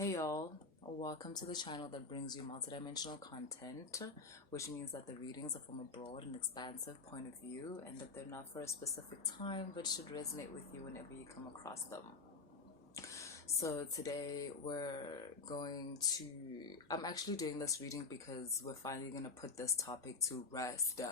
Hey y'all, welcome to the channel that brings you multidimensional content, which means that the readings are from a broad and expansive point of view and that they're not for a specific time but should resonate with you whenever you come across them. So today I'm actually doing this reading because we're finally going to put this topic to rest.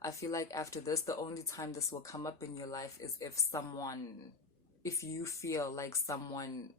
I feel like after this, the only time this will come up in your life is if you feel like someone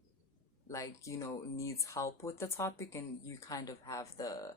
needs help with the topic and you kind of have the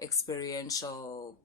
experiential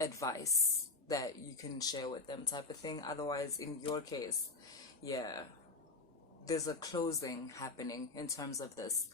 advice that you can share with them type of thing. Otherwise, in your case, yeah, there's a closing happening in terms of this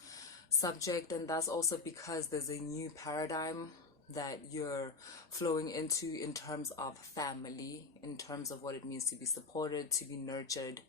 subject, and that's also because there's a new paradigm that you're flowing into in terms of family, in terms of what it means to be supported, to be nurtured,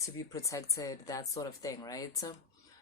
to be protected, that sort of thing, right?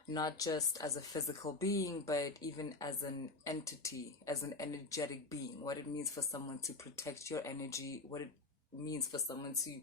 Not just as a physical being, but even as an entity, as an energetic being. What it means for someone to protect your energy, what it means for someone to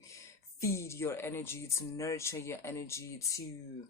feed your energy, to nurture your energy, to,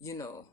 you know,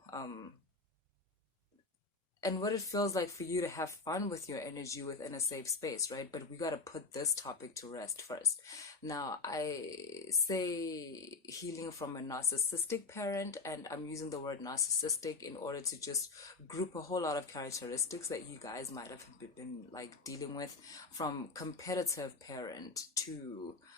and what it feels like for you to have fun with your energy within a safe space, right? But we got to put this topic to rest first. Now, I say healing from a narcissistic parent, and I'm using the word narcissistic in order to just group a whole lot of characteristics that you guys might have been like dealing with, from competitive parent to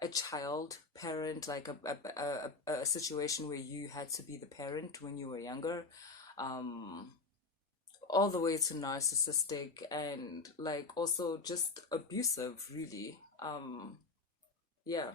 a child parent, like a situation where you had to be the parent when you were younger, all the way to narcissistic, and like also just abusive, really. Yeah.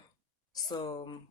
So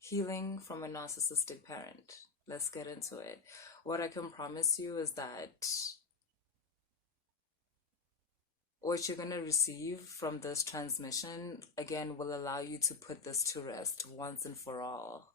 healing from a narcissistic parent. Let's get into it. What I can promise you is that what you're going to receive from this transmission, again, will allow you to put this to rest once and for all.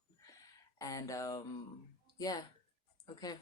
And yeah. Okay.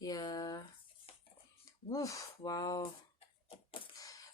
Yeah. Woof, wow.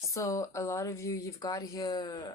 So a lot of you've got here,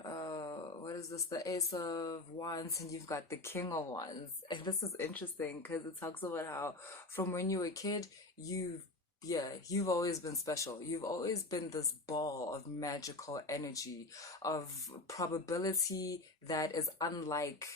what is this? The Ace of Wands, and you've got the King of Wands. And this is interesting because it talks about how from when you were a kid, you've always been special. You've always been this ball of magical energy, of probability that is unlike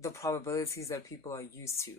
the probabilities that people are used to.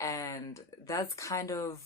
And that's kind of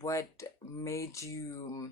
what made you,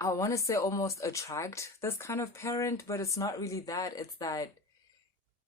I want to say, almost attract this kind of parent, but it's not really that. It's that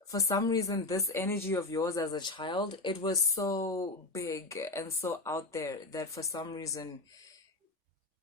for some reason, this energy of yours as a child, it was so big and so out there that for some reason,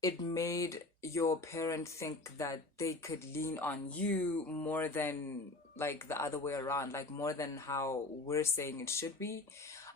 it made your parent think that they could lean on you more than like the other way around, like more than how we're saying it should be.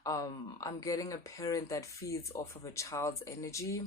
I'm getting a parent that feeds off of a child's energy.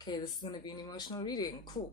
Okay, this is going to be an emotional reading. Cool.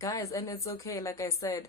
Guys, and it's okay, like I said,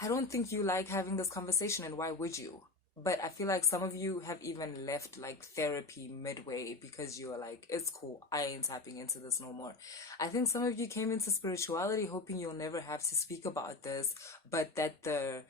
I don't think you like having this conversation, and why would you? But I feel like some of you have even left like therapy midway because you were like, it's cool, I ain't tapping into this no more. I think some of you came into spirituality hoping you'll never have to speak about this, but that the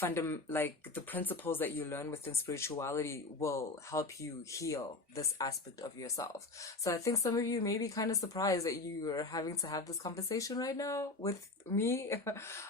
the principles that you learn within spirituality will help you heal this aspect of yourself. So I think some of you may be kind of surprised that you are having to have this conversation right now with me.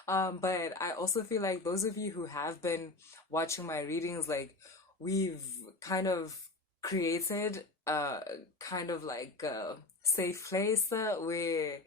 But I also feel like those of you who have been watching my readings, like, we've kind of created kind of like a safe place where,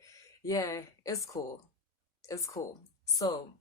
yeah, it's cool. It's cool. So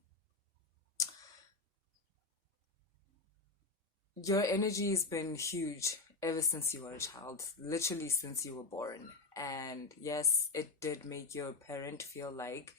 your energy has been huge ever since you were a child, literally since you were born. And yes, it did make your parent feel like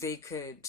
they could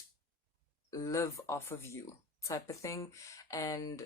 live off of you type of thing. And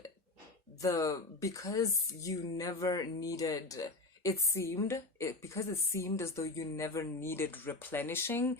because you never needed, because it seemed as though you never needed replenishing,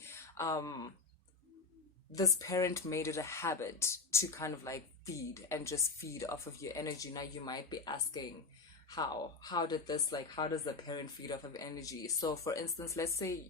this parent made it a habit to kind of like feed and just feed off of your energy. Now you might be asking, how did this, like, how does the parent feed off of energy? So for instance, let's say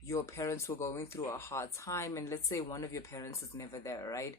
your parents were going through a hard time, and let's say one of your parents is never there, right?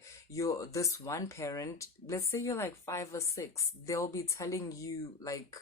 This one parent, let's say you're like 5 or 6, they'll be telling you like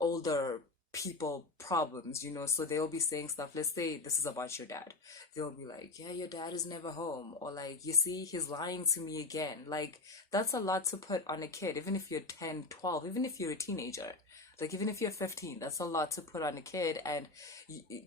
older people problems, so they'll be saying stuff. Let's say this is about your dad. They'll be like, yeah, your dad is never home, or like, you see, he's lying to me again. Like, that's a lot to put on a kid, even if you're 10, 12, even if you're a teenager. Like, even if you're 15, that's a lot to put on a kid. And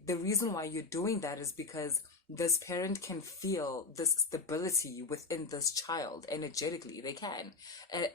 the reason why you're doing that is because this parent can feel this stability within this child energetically. They can.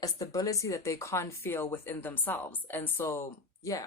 A stability that they can't feel within themselves. And so, yeah,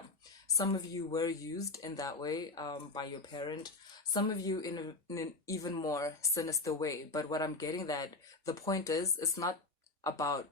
some of you were used in that way by your parent. Some of you in an even more sinister way. But what I'm getting at, the point is, it's not about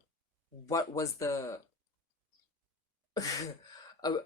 what was the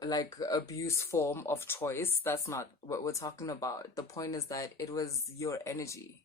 like abuse form of choice. That's not what we're talking about. The point is that it was your energy.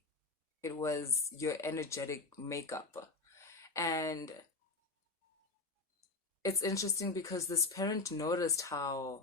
It was your energetic makeup. And it's interesting because this parent noticed how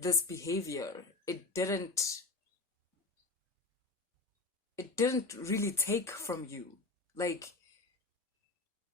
this behavior, it didn't really take from you. Like,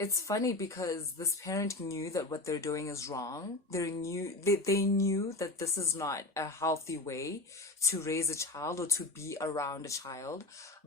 it's funny because this parent knew that what they're doing is wrong. They knew that this is not a healthy way to raise a child or to be around a child.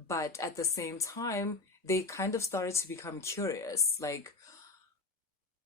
But at the same time, they kind of started to become curious. Like,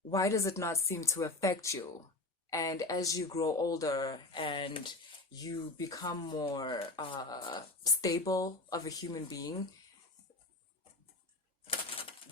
why does it not seem to affect you? And as you grow older and you become more stable of a human being,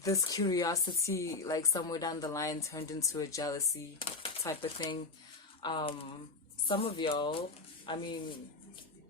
this curiosity, like somewhere down the line, turned into a jealousy type of thing. Some of y'all, I mean,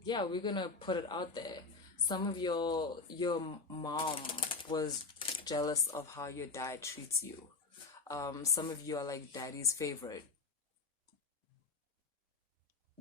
yeah, we're gonna put it out there. Some of your mom was jealous of how your dad treats you. Some of you are like daddy's favorite.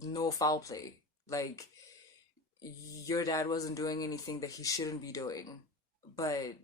No foul play. Like, your dad wasn't doing anything that he shouldn't be doing, but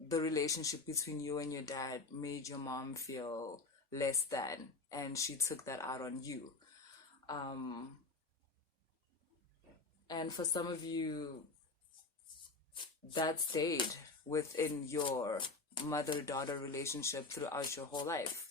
the relationship between you and your dad made your mom feel less than, and she took that out on you. And for some of you, that stayed within your mother-daughter relationship throughout your whole life.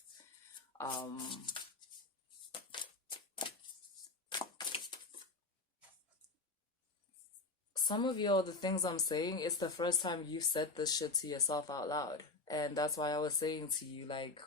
Some of y'all, the things I'm saying, it's the first time you said this shit to yourself out loud. And that's why I was saying to you, like,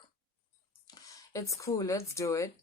it's cool, let's do it.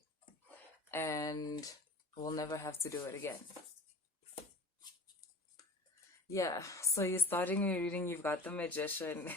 And we'll never have to do it again. Yeah, so you're starting your reading, you've got the Magician,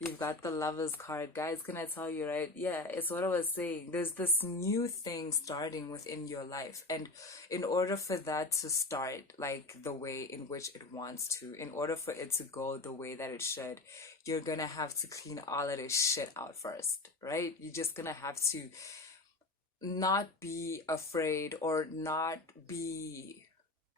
you've got the Lover's card. Guys, can I tell you, right? Yeah, it's what I was saying. There's this new thing starting within your life. And in order for that to start, like, the way in which it wants to, in order for it to go the way that it should, you're gonna have to clean all of this shit out first, right? You're just gonna have to not be afraid or not be...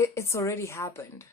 It's already happened,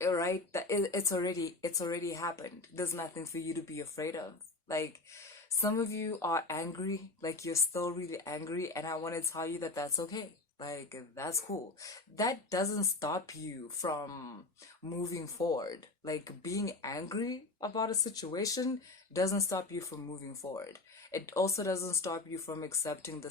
right? It's already happened. There's nothing for you to be afraid of. Like, some of you are angry, like you're still really angry, and I want to tell you that that's okay. Like, that's cool. That doesn't stop you from moving forward. Like, being angry about a situation doesn't stop you from moving forward. It also doesn't stop you from accepting the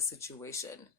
situation.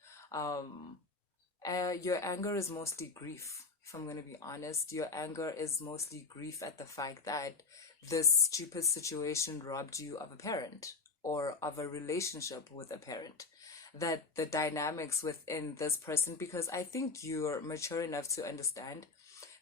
Your anger is mostly grief, if I'm going to be honest. Your anger is mostly grief at the fact that this stupid situation robbed you of a parent or of a relationship with a parent. That the dynamics within this person, because I think you're mature enough to understand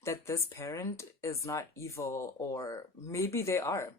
that this parent is not evil, or maybe they are.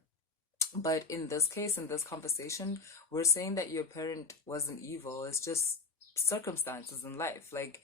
But in this case, in this conversation, we're saying that your parent wasn't evil. It's just circumstances in life. Like,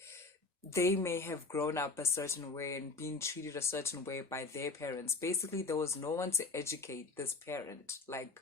they may have grown up a certain way and been treated a certain way by their parents. Basically, there was no one to educate this parent, like,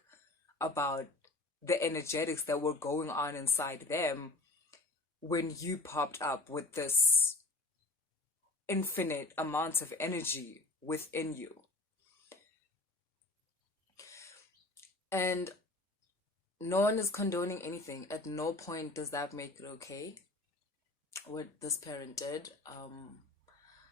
about the energetics that were going on inside them when you popped up with this infinite amount of energy within you. And no one is condoning anything. At no point does that make it okay what this parent did.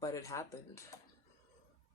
But it happened.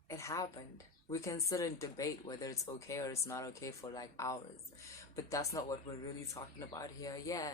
It happened. We can sit and debate whether it's okay or it's not okay for like hours, but that's not what we're really talking about here. Yeah,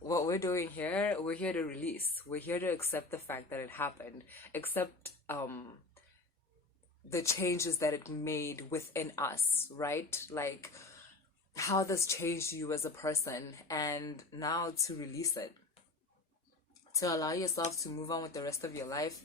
what we're doing here, we're here to release. We're here to accept the fact that it happened, accept the changes that it made within us, right? Like how this changed you as a person, and now to release it, to allow yourself to move on with the rest of your life,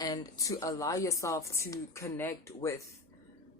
and to allow yourself to connect with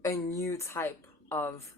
a new type of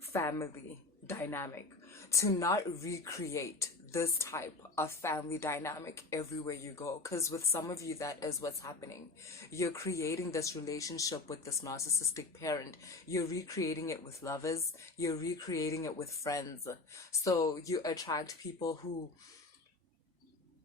family dynamic, to not recreate this type of family dynamic everywhere you go. Because with some of you, that is what's happening. You're creating this relationship with this narcissistic parent. You're recreating it with lovers. You're recreating it with friends. So you attract people who,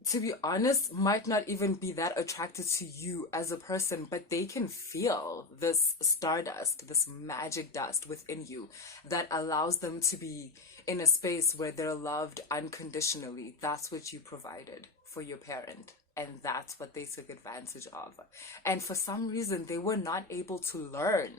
to be honest, might not even be that attracted to you as a person, but they can feel this stardust, this magic dust within you that allows them to be in a space where they're loved unconditionally. That's what you provided for your parent, and that's what they took advantage of. And for some reason, they were not able to learn,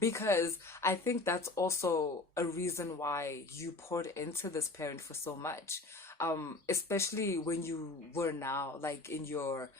because I think that's also a reason why you poured into this parent for so much. Especially when you were now like in your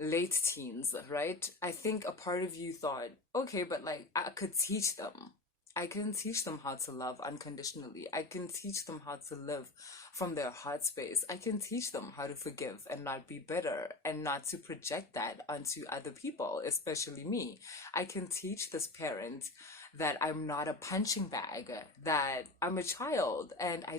late teens, right? I think a part of you thought, okay, but like I could teach them. I can teach them how to love unconditionally. I can teach them how to live from their heart space. I can teach them how to forgive and not be bitter and not to project that onto other people, especially me. I can teach this parent that I'm not a punching bag, that I'm a child and I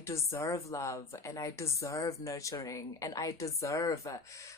deserve love and I deserve nurturing and I deserve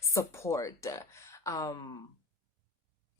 support.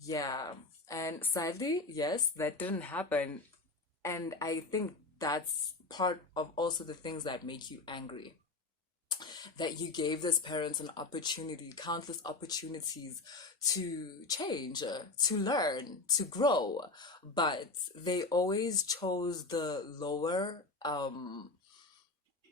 Yeah, and sadly, yes, that didn't happen. And I think that's part of also the things that make you angry, that you gave this parents an opportunity, countless opportunities to change, to learn, to grow, but they always chose the lower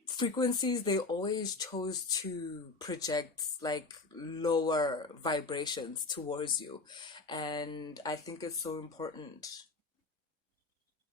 frequencies. They always chose to project like lower vibrations towards you. And I think it's so important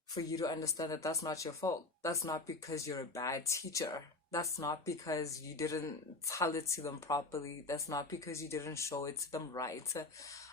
for you to understand that that's not your fault. That's not because you're a bad teacher. That's not because you didn't tell it to them properly. That's not because you didn't show it to them right.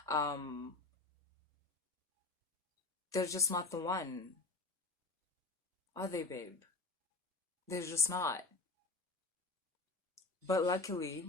Um, they're just not the one. Are they, babe? They're just not. But luckily,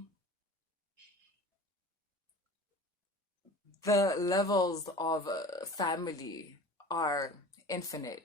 the levels of family are infinite.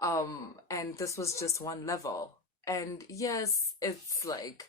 And this was just one level. And yes, it's like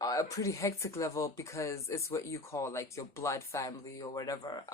a pretty hectic level because it's what you call like your blood family or whatever.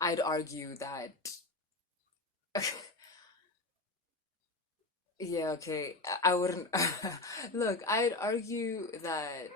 I'd argue that, yeah, okay, I wouldn't. Look, I'd argue that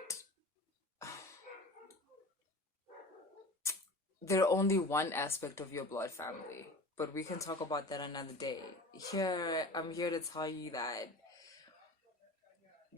they're only one aspect of your blood family, but we can talk about that another day. Here, I'm here to tell you that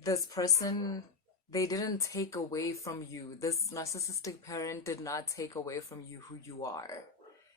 this person, they didn't take away from you. This narcissistic parent did not take away from you who you are.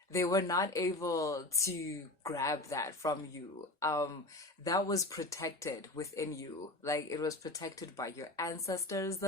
They were not able to grab that from you. That was protected within you. Like it was protected by your ancestors,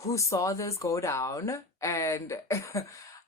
who saw this go down, and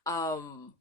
um,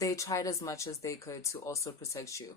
they tried as much as they could to also protect you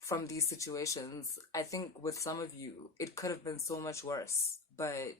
from these situations. I think with some of you, it could have been so much worse, but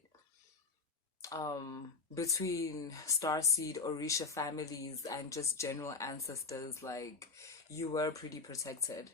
between Starseed, Orisha families, and just general ancestors, like you were pretty protected.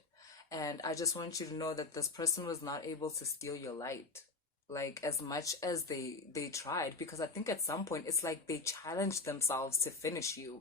And I just want you to know that this person was not able to steal your light, like as much as they tried, because I think at some point it's like they challenged themselves to finish you,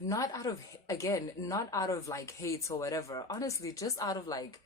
not out of, again, not out of like hate or whatever, honestly, just out of like,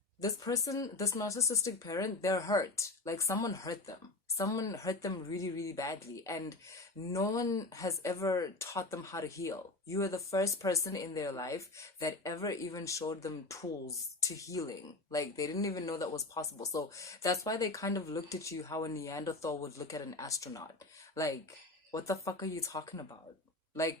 this person, this narcissistic parent, they're hurt. Like someone hurt them. Someone hurt them really, really badly. And no one has ever taught them how to heal. You are the first person in their life that ever even showed them tools to healing. Like they didn't even know that was possible. So that's why they kind of looked at you how a Neanderthal would look at an astronaut. Like, what the fuck are you talking about? Like,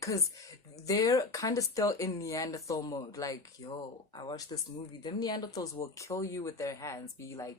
cause they're kind of still in Neanderthal mode. Like, yo, I watched this movie. Them Neanderthals will kill you with their hands. Be like,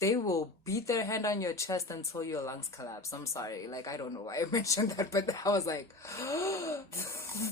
they will beat their hand on your chest until your lungs collapse. I'm sorry. Like, I don't know why I mentioned that, but I was like,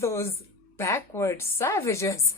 those backward savages.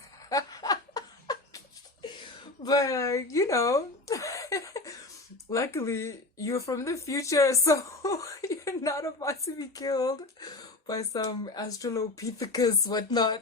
But, you know, luckily you're from the future, so you're not about to be killed by some Australopithecus, whatnot.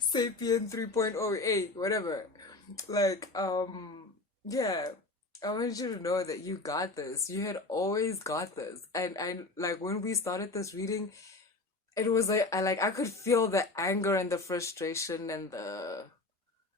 Sapien 3.08, whatever. Like, yeah. I want you to know that you got this. You had always got this. And like when we started this reading, it was like I could feel the anger and the frustration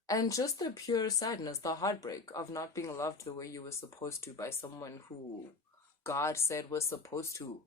and just the pure sadness, the heartbreak of not being loved the way you were supposed to by someone who God said was supposed to.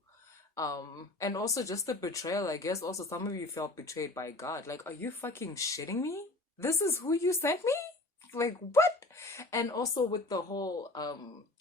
And also just the betrayal, I guess. Also, some of you felt betrayed by God. Like, are you fucking shitting me? This is who you sent me? Like, what? And also with the whole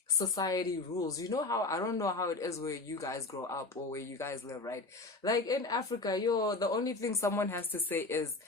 society rules. You know how, I don't know how it is where you guys grow up or where you guys live, right? Like in Africa, the only thing someone has to say is,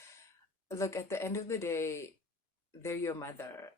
look, at the end of the day, they're your mother.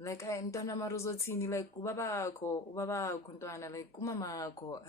Like, I ntwana maruzotsini, like, ubaba kuntwana, like, umama ko.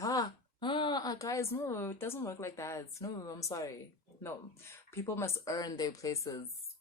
Guys, no, it doesn't work like that. No, I'm sorry. No, people must earn their places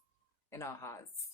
in our hearts.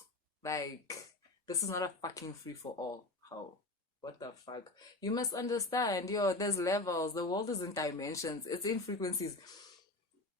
Like, this is not a fucking free for all. How? What the fuck? You must understand, there's levels. The world is in dimensions. It's in frequencies.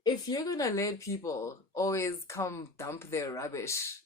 If you're gonna let people always come dump their rubbish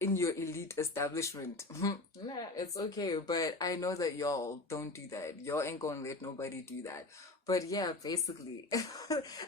in your elite establishment, nah, it's okay. But I know that y'all don't do that. Y'all ain't gonna let nobody do that. But yeah, basically,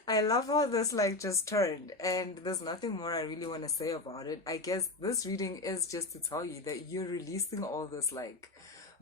I love how this like just turned, and there's nothing more I really want to say about it. I guess this reading is just to tell you that you're releasing all this like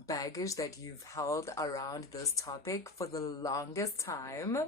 baggage that you've held around this topic for the longest time.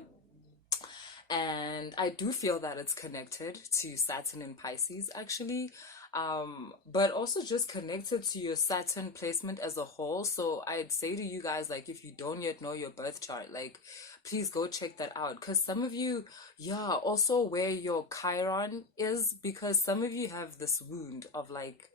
And I do feel that it's connected to Saturn in Pisces, actually. But also just connected to your Saturn placement as a whole. So I'd say to you guys, like, if you don't yet know your birth chart, like, please go check that out. Because some of you, yeah, also where your Chiron is, because some of you have this wound of like,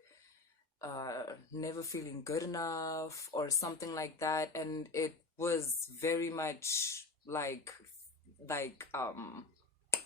never feeling good enough or something like that. And it was very much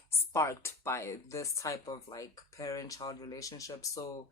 sparked by this type of like parent-child relationship. So,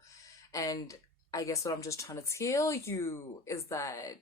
and I guess what I'm just trying to tell you is that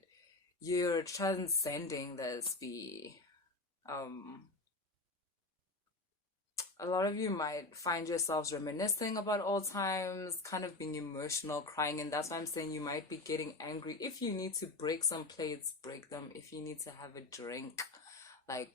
you're transcending this. A lot of you might find yourselves reminiscing about old times, kind of being emotional, crying, and that's why I'm saying you might be getting angry. If you need to break some plates, break them. If you need to have a drink, like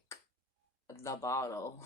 the bottle,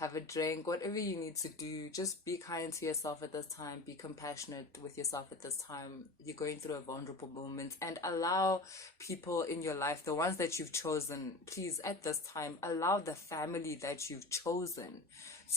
have a drink, whatever you need to do. Just be kind to yourself at this time, be compassionate with yourself at this time. You're going through a vulnerable moment, and allow people in your life, the ones that you've chosen, please at this time allow the family that you've chosen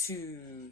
to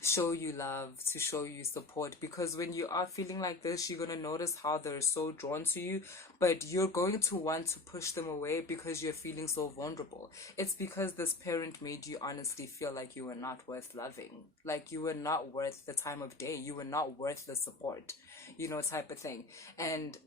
show you love, to show you support, because when you are feeling like this, you're going to notice how they're so drawn to you, but you're going to want to push them away because you're feeling so vulnerable. It's because this parent made you honestly feel like you were not worth loving, like you were not worth the time of day, you were not worth the support, type of thing. And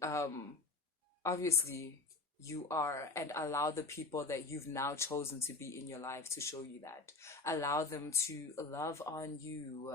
obviously you are, and allow the people that you've now chosen to be in your life to show you that. Allow them to love on you,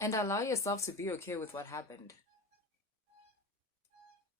and allow yourself to be okay with what happened.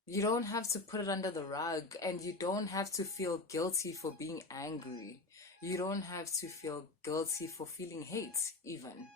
You don't have to put it under the rug, and you don't have to feel guilty for being angry. you don't have to feel guilty for feeling hate even.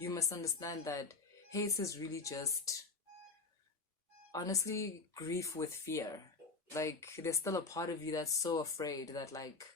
You must understand that hate is really just, honestly, grief with fear. Like, there's still a part of you that's so afraid that, like,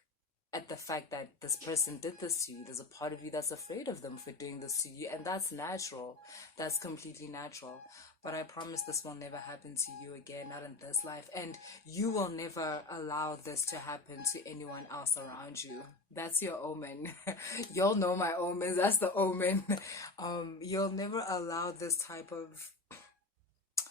at the fact that this person did this to you, there's a part of you that's afraid of them for doing this to you, and that's natural. That's completely natural. But I promise this will never happen to you again, not in this life, and you will never allow this to happen to anyone else around you. That's your omen. You'll know my omens. That's the omen. You'll never allow this type of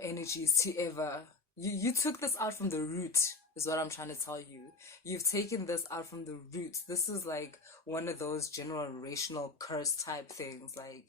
energies to ever, you took this out from the root, is what I'm trying to tell you. You've taken this out from the roots. This is like one of those generational curse type things. Like,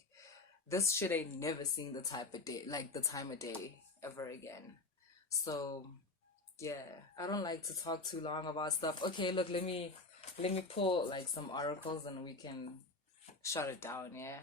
this shit ain't never seen the type of day, like the time of day ever again. So yeah, I don't like to talk too long about stuff. Okay, look, let me pull like some oracles and we can shut it down, yeah,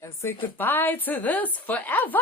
and say goodbye to this forever.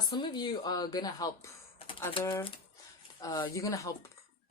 Some of you are gonna help other, you're gonna help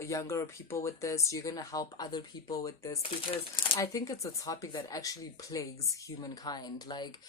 younger people with this. You're gonna help other people with this, because I think it's a topic that actually plagues humankind. Like,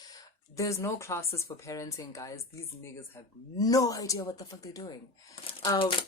there's no classes for parenting, guys. These niggas have no idea what the fuck they're doing. Okay,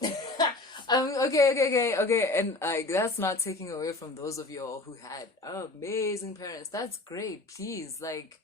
and like, that's not taking away from those of you all who had amazing parents. That's great, please, like,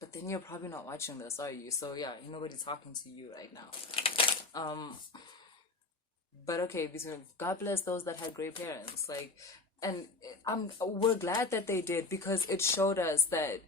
but then you're probably not watching this, are you? So yeah, ain't nobody talking to you right now. But okay, God bless those that had great parents. Like, and we're glad that they did, because it showed us that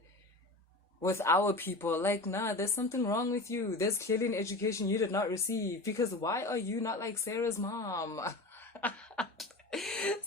with our people, like, nah, there's something wrong with you. There's clearly an education you did not receive, because why are you not like Sarah's mom?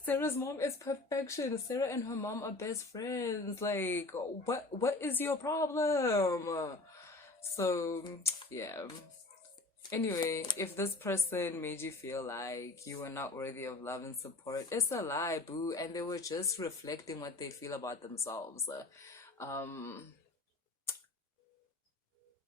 Sarah's mom is perfection. Sarah and her mom are best friends. Like, what is your problem? So yeah, anyway, if this person made you feel like you were not worthy of love and support, it's a lie, boo, and they were just reflecting what they feel about themselves.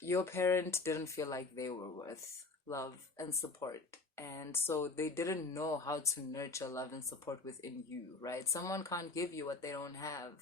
Your parent didn't feel like they were worth love and support, and so they didn't know how to nurture love and support within you, right? Someone can't give you what they don't have.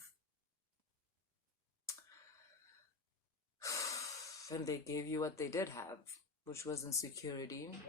And they gave you what they did have, which was insecurity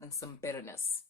and some bitterness.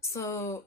So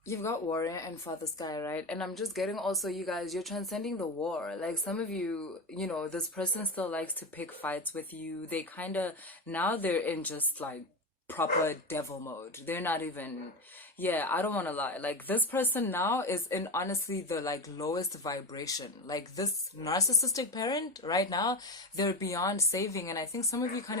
you've got warrior and father sky, right? And I'm just getting also, you guys, you're transcending the war. Like, some of you, you know, this person still likes to pick fights with you. They kind of, now they're in just like proper devil mode. They're not even, yeah, I don't want to lie. Like, this person now is in, honestly, the like lowest vibration. Like, this narcissistic parent right now, they're beyond saving. And I think some of you kind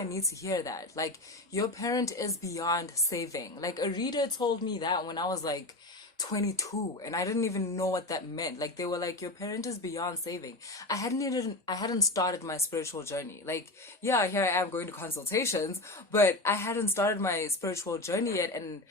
of need to hear that. Like, your parent is beyond saving. Like, a reader told me that when I was like 22, and I didn't even know what that meant. Like, they were like, your parent is beyond saving. I hadn't started my spiritual journey. Like, yeah, here I am going to consultations, but I hadn't started my spiritual journey yet. And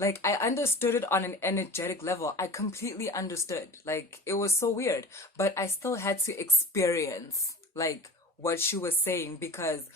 like, I understood it on an energetic level. I completely understood. Like, it was so weird, but I still had to experience like what she was saying, because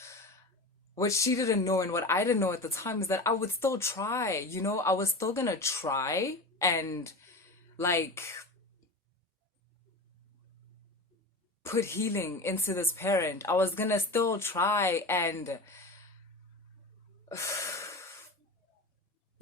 what she didn't know and what I didn't know at the time is that I would still try, you know, I was still gonna try and like put healing into this parent. I was gonna still try and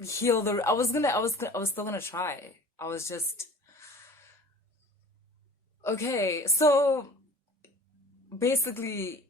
heal the, I was still gonna try. I was just, okay, so basically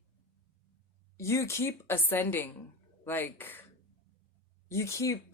you keep ascending, like, you keep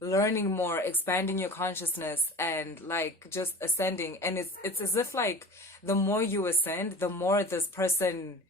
learning more, expanding your consciousness, and like just ascending. And it's as if like the more you ascend, the more this person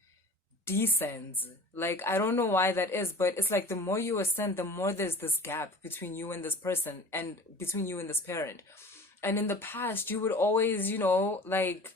descends. Like, I don't know why that is, but it's like the more you ascend, the more there's this gap between you and this person, and between you and this parent. And in the past, you would always, you know, like,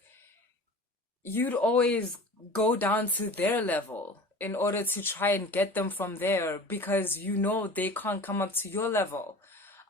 you'd always go down to their level in order to try and get them from there, because you know they can't come up to your level.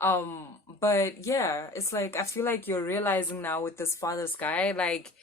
But yeah, it's like, I feel like you're realizing now with this father sky, like,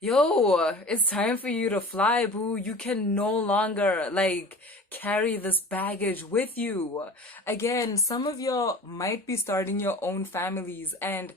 yo, it's time for you to fly, boo. You can no longer like carry this baggage with you. Again, some of y'all might be starting your own families, and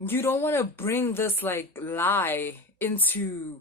you don't want to bring this like lie into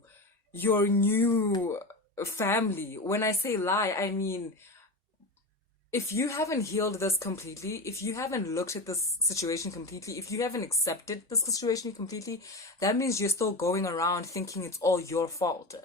your new family. When I say lie, I mean, if you haven't healed this completely, if you haven't looked at this situation completely, if you haven't accepted this situation completely, that means you're still going around thinking it's all your fault.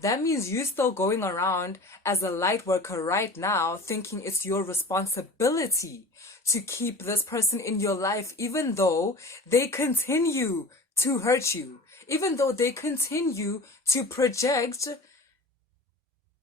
That means you're still going around as a light worker right now thinking it's your responsibility to keep this person in your life, even though they continue to hurt you, even though they continue to project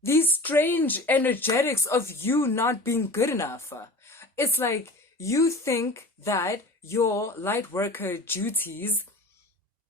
these strange energetics of you not being good enough. It's like you think that your light worker duties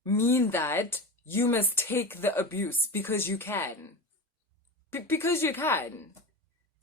mean that you must take the abuse because you can. Because you can.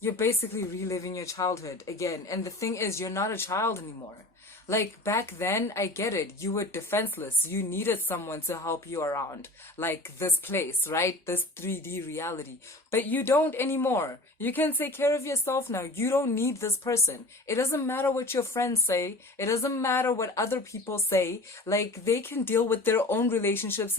You're basically reliving your childhood again. And the thing is, you're not a child anymore. Like, back then, I get it. You were defenseless. You needed someone to help you around. Like, this place, right? This 3D reality. But you don't anymore. You can take care of yourself now. You don't need this person. It doesn't matter what your friends say. It doesn't matter what other people say. Like, they can deal with their own relationships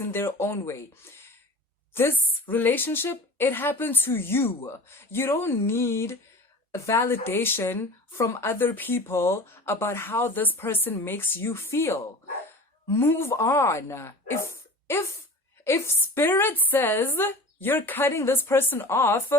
in their own way. This relationship, it happened to you. You don't need validation from other people about how this person makes you feel. Move on. If spirit says you're cutting this person off,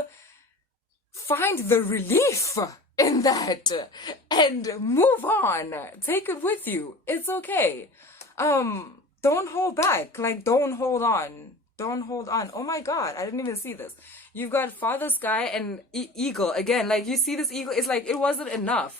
find the relief in that and move on. Take it with you. It's okay. Don't hold back. Like, don't hold on. Don't hold on. Oh my god, I didn't even see this. You've got Father Sky and Eagle. Again, like, you see this eagle? It's like, it wasn't enough.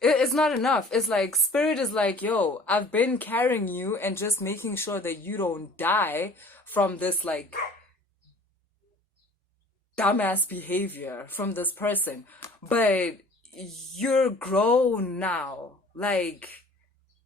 It's not enough. It's like, Spirit is like, yo, I've been carrying you and just making sure that you don't die from this, like, dumbass behavior from this person. But you're grown now. Like,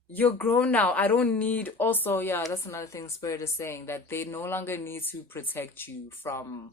you're grown now. I don't need... Also, yeah, that's another thing Spirit is saying, that they no longer need to protect you from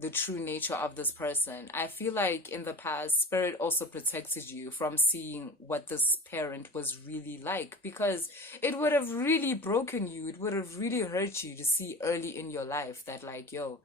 the true nature of this person. I feel like in the past, Spirit also protected you from seeing what this parent was really like, because it would have really broken you. It would have really hurt you to see early in your life that, like, yo,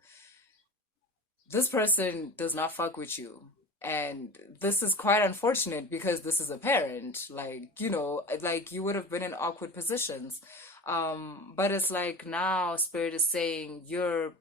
this person does not fuck with you. And this is quite unfortunate because this is a parent. Like, you know, like, you would have been in awkward positions. But it's like, now Spirit is saying you're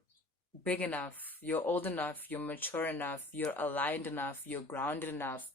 big enough, you're old enough, you're mature enough, you're aligned enough, you're grounded enough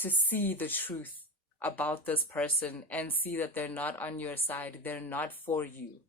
to see the truth about this person and see that they're not on your side, they're not for you.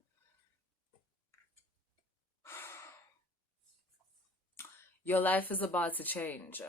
Your life is about to change.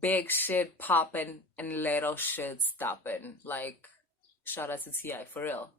Big shit popping and little shit stopping. Like, shout out to T.I. for real.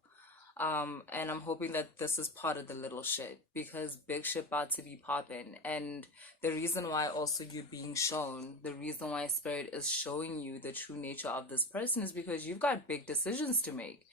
And I'm hoping that this is part of the little shit, because big shit about to be popping. And the reason why also you're being shown, the reason why Spirit is showing you the true nature of this person is because you've got big decisions to make.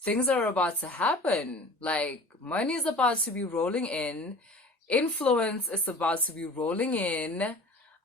Things are about to happen. Like, money is about to be rolling in. Influence is about to be rolling in.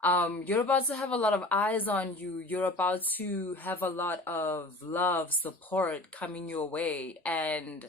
You're about to have a lot of eyes on you. You're about to have a lot of love, support coming your way. And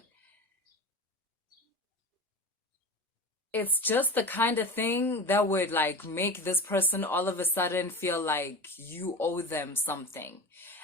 it's just the kind of thing that would, like, make this person all of a sudden feel like you owe them something.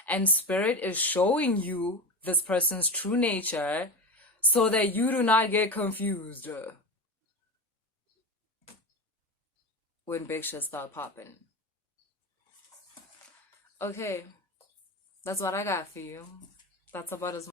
And Spirit is showing you this person's true nature so that you do not get confused when big shit start popping. Okay, that's what I got for you. That's about as